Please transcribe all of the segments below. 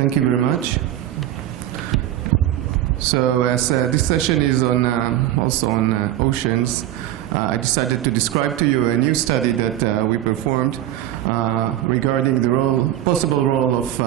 Thank you very much. So as this session is on, also on oceans, I decided to describe to you a new study that we performed regarding the possible role of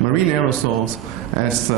marine aerosols as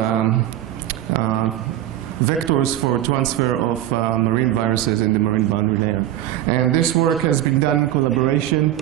vectors for transfer of marine viruses in the marine boundary layer. And this work has been done in collaboration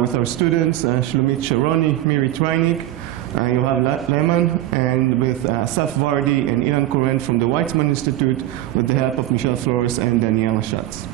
with our students, Shlomit Sharoni, Miri Treinig, Yoav Lehman, and with Asaf Vardi and Ilan Koren from the Weizmann Institute, with the help of Michelle Flores and Daniela Schatz.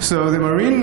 So the marine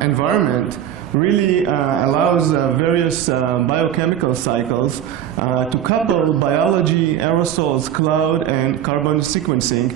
environment really allows various biochemical cycles to couple biology, aerosols, cloud, and carbon sequencing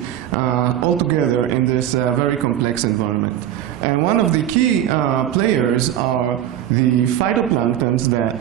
all together in this very complex environment. And one of the key players are the phytoplanktons that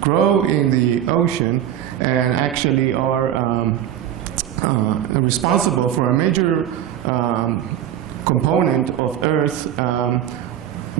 grow in the ocean and actually are responsible for a major component of Earth's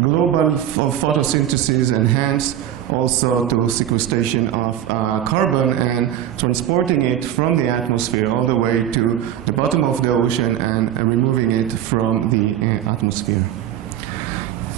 global photosynthesis, and hence also to sequestration of carbon and transporting it from the atmosphere all the way to the bottom of the ocean and removing it from the atmosphere.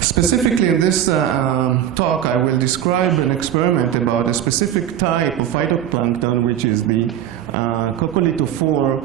Specifically in this talk, I will describe an experiment about a specific type of phytoplankton, which is the coccolithophore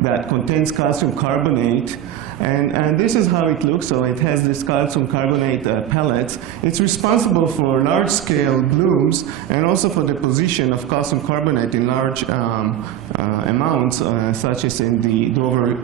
that contains calcium carbonate. And this is how it looks. So it has this calcium carbonate pellets. It's responsible for large-scale blooms and also for deposition of calcium carbonate in large amounts, such as in the Dover,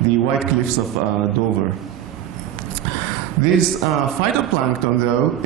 the White Cliffs of Dover. This phytoplankton, though,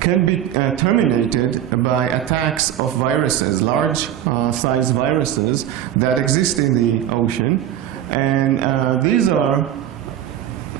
can be terminated by attacks of viruses, large-sized viruses that exist in the ocean. And these are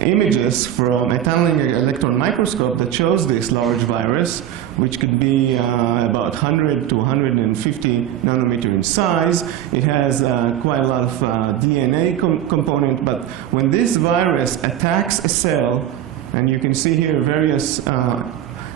images from a tunneling electron microscope that shows this large virus, which could be about 100 to 150 nanometer in size. It has quite a lot of DNA component, but when this virus attacks a cell, and you can see here various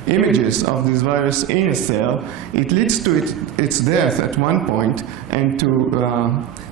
images of this virus in a cell, it leads to its death at one point and to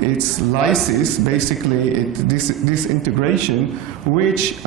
its lysis, basically disintegration, which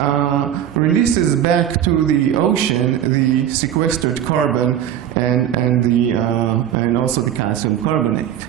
releases back to the ocean the sequestered carbon and also the calcium carbonate.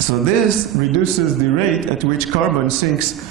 So this reduces the rate at which carbon sinks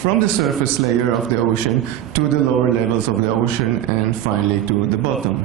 from the surface layer of the ocean to the lower levels of the ocean and finally to the bottom.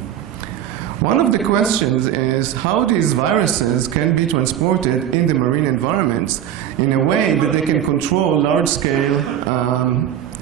One of the questions is how these viruses can be transported in the marine environments in a way that they can control large-scale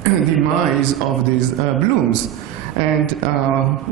demise of these blooms. And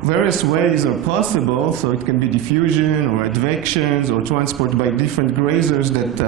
various ways are possible, so it can be diffusion or advections or transport by different grazers that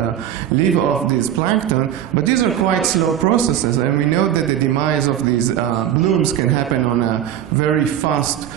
live off this plankton, but these are quite slow processes, and we know that the demise of these blooms can happen on a very fast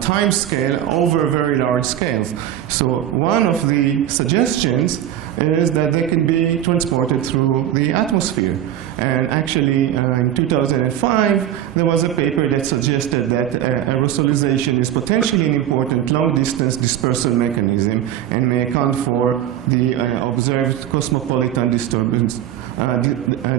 time scale over very large scales. So one of the suggestions is that they can be transported through the atmosphere. And actually, in 2005, there was a paper that suggested that aerosolization is potentially an important long-distance dispersal mechanism and may account for the observed cosmopolitan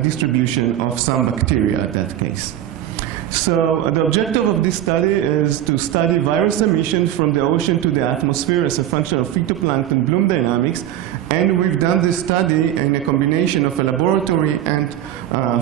distribution of some bacteria at that case. So the objective of this study is to study virus emission from the ocean to the atmosphere as a function of phytoplankton bloom dynamics. And we've done this study in a combination of a laboratory and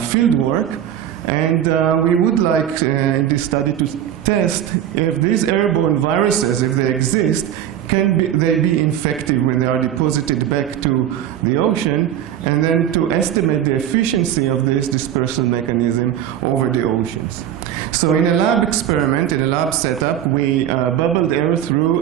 field work. And we would like in this study to test if these airborne viruses, if they exist, can they be infective when they are deposited back to the ocean, and then to estimate the efficiency of this dispersal mechanism over the oceans. So in a lab experiment, in a lab setup, we bubbled air through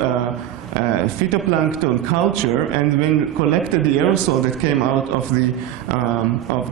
phytoplankton culture and then collected the aerosol that came out of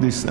this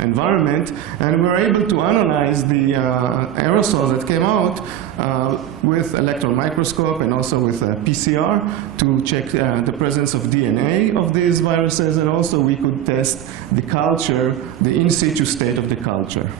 environment, and we were able to analyze the aerosols that came out with electron microscope and also with PCR to check the presence of DNA of these viruses, and also we could test the culture, the in situ state of the culture.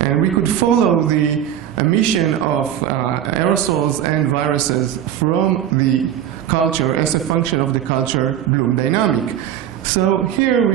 And we could follow the emission of aerosols and viruses from the culture as a function of the culture bloom dynamic. So here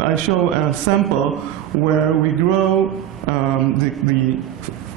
I show a sample where we grow the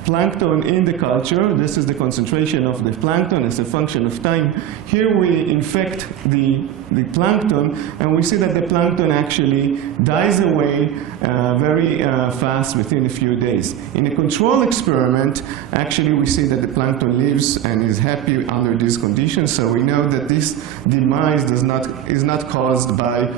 plankton in the culture. This is the concentration of the plankton as a function of time. Here we infect the plankton, and we see that the plankton actually dies away very fast within a few days. In a control experiment, actually we see that the plankton lives and is happy under these conditions, so we know that this demise is not caused by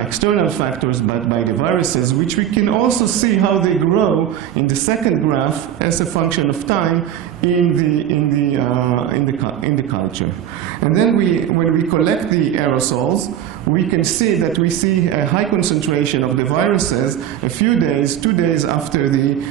external factors, but by the viruses, which we can also see how they grow in the second graph as a function of time in the culture. And then when we collect the aerosols, we can see that we see a high concentration of the viruses a few days, 2 days after the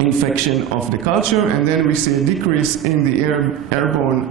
infection of the culture, and then we see a decrease in the airborne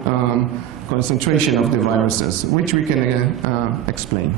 concentration of the viruses, which we can explain.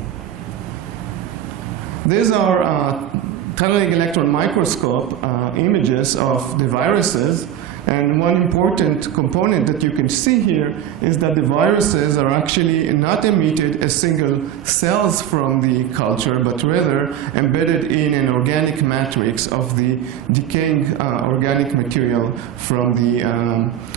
These are tunneling electron microscope images of the viruses, and one important component that you can see here is that the viruses are actually not emitted as single cells from the culture, but rather embedded in an organic matrix of the decaying organic material from the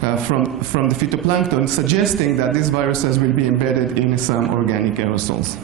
phytoplankton, suggesting that these viruses will be embedded in some organic aerosols.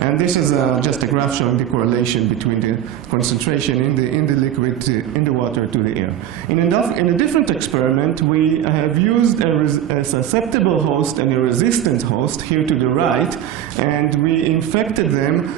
And this is just a graph showing the correlation between the concentration in the liquid, in the water, to the air. In a different experiment, we have used a susceptible host and a resistant host here to the right, and we infected them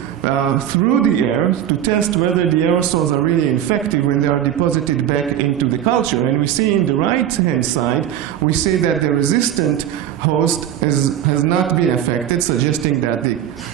through the air to test whether the aerosols are really infective when they are deposited back into the culture. And we see in the right-hand side, we see that the resistant host has not been affected, suggesting that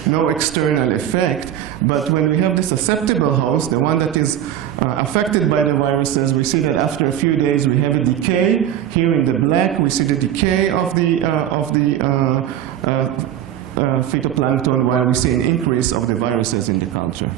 no external effect. But when we have the susceptible host, the one that is affected by the viruses, we see that after a few days we have a decay. Here in the black, we see the decay of the phytoplankton, while we see an increase of the viruses in the culture.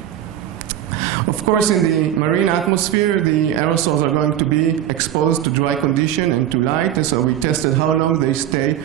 Of course, in the marine atmosphere, the aerosols are going to be exposed to dry condition and to light, and so we tested how long they stay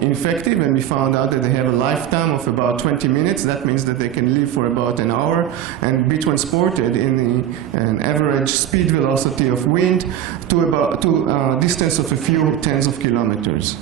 infective, and we found out that they have a lifetime of about 20 minutes. That means that they can live for about an hour and be transported in an average speed velocity of wind to a distance of a few tens of kilometers.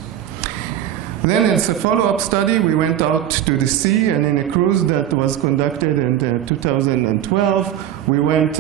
Then, as a follow-up study, we went out to the sea, and in a cruise that was conducted in 2012, we went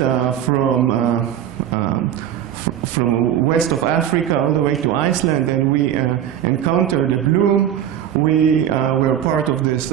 from west of Africa all the way to Iceland, and we encountered a bloom. We were part of this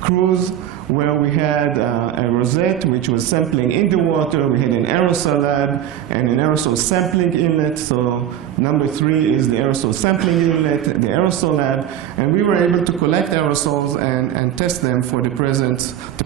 cruise where we had a rosette which was sampling in the water. We had an aerosol lab and an aerosol sampling inlet. So number 3 is the aerosol sampling inlet, the aerosol lab, and we were able to collect aerosols and test them for the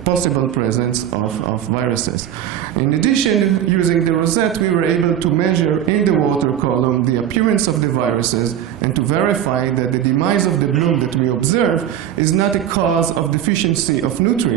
possible presence of viruses. In addition, using the rosette, we were able to measure in the water column the appearance of the viruses and to verify that the demise of the bloom that we observe is not a cause of deficiency of nutrients,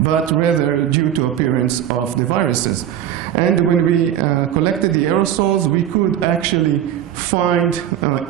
but rather due to appearance of the viruses. And when we collected the aerosols, we could actually find,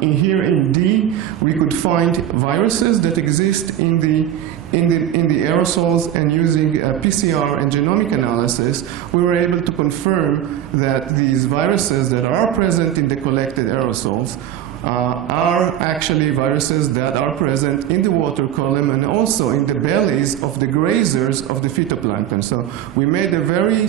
here in D, we could find viruses that exist in the aerosols, and using PCR and genomic analysis, we were able to confirm that these viruses that are present in the collected aerosols are actually viruses that are present in the water column and also in the bellies of the grazers of the phytoplankton. So we made a very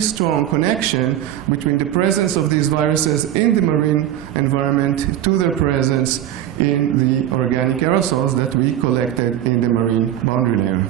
strong connection between the presence of these viruses in the marine environment to their presence in the organic aerosols that we collected in the marine boundary layer.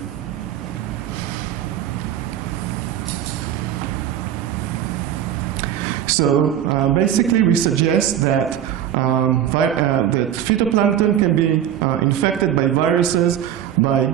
So basically, we suggest that that phytoplankton can be infected by viruses by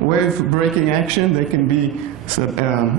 wave-breaking action. They can be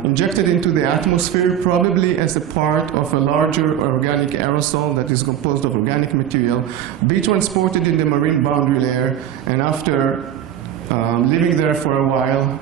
injected into the atmosphere, probably as a part of a larger organic aerosol that is composed of organic material, be transported in the marine boundary layer, and after living there for a while,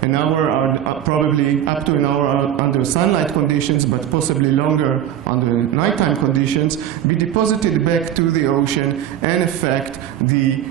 an hour, or probably up to an hour under sunlight conditions, but possibly longer under nighttime conditions, be deposited back to the ocean and affect the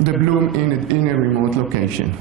bloom in a remote location.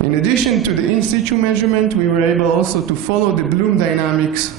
In addition to the in situ measurement, we were able also to follow the bloom dynamics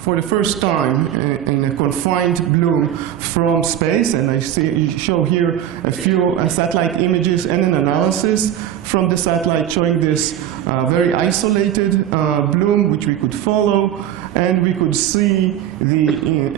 for the first time in a confined bloom from space, and I show here a few satellite images and an analysis from the satellite showing this very isolated bloom which we could follow, and we could see the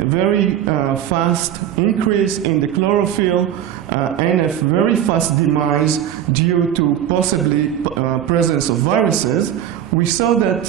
very fast increase in the chlorophyll and a very fast demise due to possibly presence of viruses. We saw that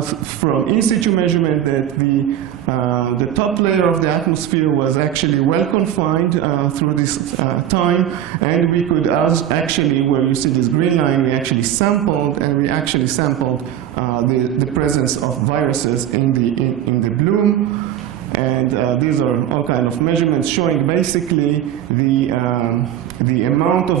from in situ measurement that the top layer of the atmosphere was actually well confined through this time, and we could actually, where you see this green line, we actually sampled, and we actually sampled the presence of viruses in the bloom. And these are all kind of measurements showing basically the amount of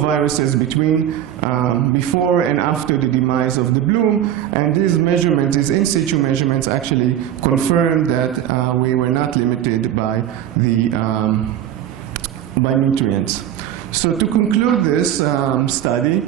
viruses between before and after the demise of the bloom. And these measurements, these in situ measurements, actually confirmed that we were not limited by by nutrients. So to conclude this study,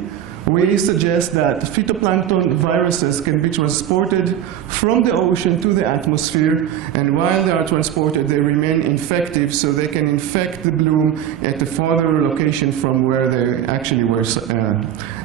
we suggest that phytoplankton viruses can be transported from the ocean to the atmosphere, and while they are transported, they remain infective, so they can infect the bloom at a farther location from where they actually were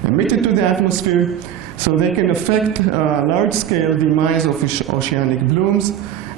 emitted to the atmosphere. So they can affect large-scale demise of oceanic blooms.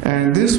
And this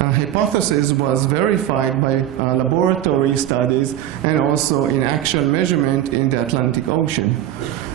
hypothesis was verified by laboratory studies and also in actual measurement in the Atlantic Ocean.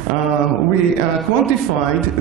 We quantified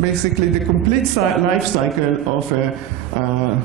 basically the complete life cycle of a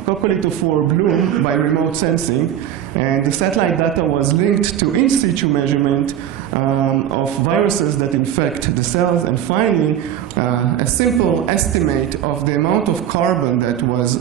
coccolithophore bloom by remote sensing, and the satellite data was linked to in situ measurement of viruses that infect the cells, and finally a simple estimate of the amount of carbon that was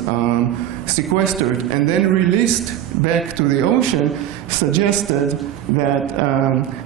sequestered and then released back to the ocean suggested that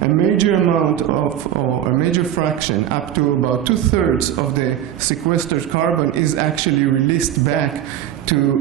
a major amount of, or a major fraction, up to about 2/3 of the sequestered carbon is actually released back to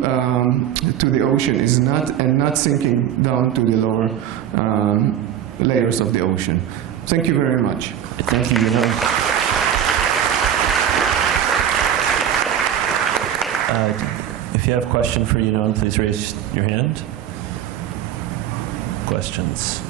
the ocean, and not sinking down to the lower layers of the ocean. Thank you very much. Thank you, Yinon. If you have a question for Yinon, please raise your hand. Questions?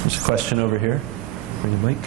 There's a question over here. Bring the mic.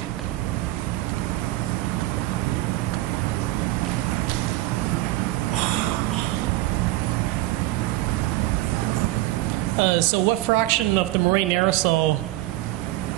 So what fraction of the marine aerosol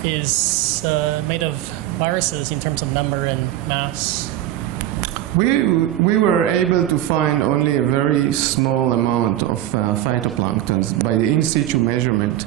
is made of viruses in terms of number and mass? We were able to find only a very small amount of phytoplanktons by the in situ measurement.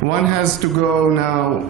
One has to go now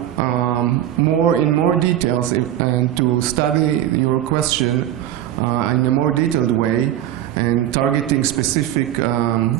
in more details and to study your question in a more detailed way and targeting specific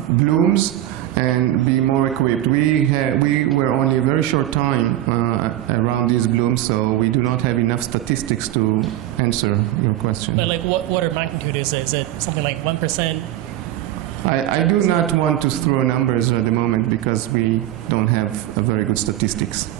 blooms and be more equipped. We were only a very short time around these blooms, so we do not have enough statistics to answer your question. But like what order of magnitude is it? Is it something like 1%? I do not want to throw numbers at the moment because we don't have a very good statistics.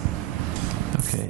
Okay.